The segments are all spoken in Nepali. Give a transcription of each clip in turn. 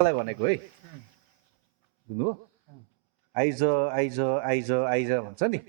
लाई भनेको है बुझ्नु आइज आइज आइज आइज भन्छ नि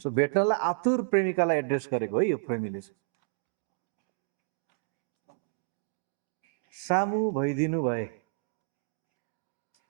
सो भेट्नलाई आतुर प्रेमिकालाई एड्रेस गरेको है यो प्रेमीले चाहिँ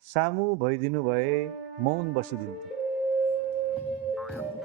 सामु भइदिनु भए मौन बसिदिन्थ्यो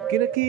किनकि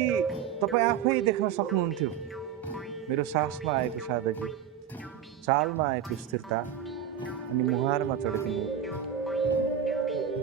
तपाईँ आफै देख्न सक्नुहुन्थ्यो मेरो सासमा आएको सादगी चालमा आएको स्थिरता अनि मुहारमा चढेको मोह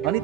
अनि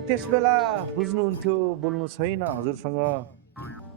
त्यसबेला बुझ्नुहुन्थ्यो बोल्नु छैन हजुरसँग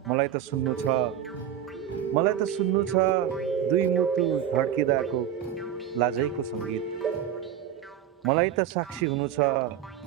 मलाई त सुन्नु छ दुई मुटु धड्किँदाको लाजैको सङ्गीत मलाई त साक्षी हुनु छ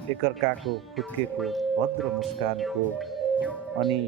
एकअर्काको फुत्केको भद्र मुस्कानको अनि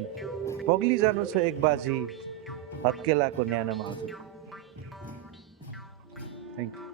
पग्ली जानु छ एक बाजी हत्केलाको न्यानोमा हजुर थ्याङ्क यू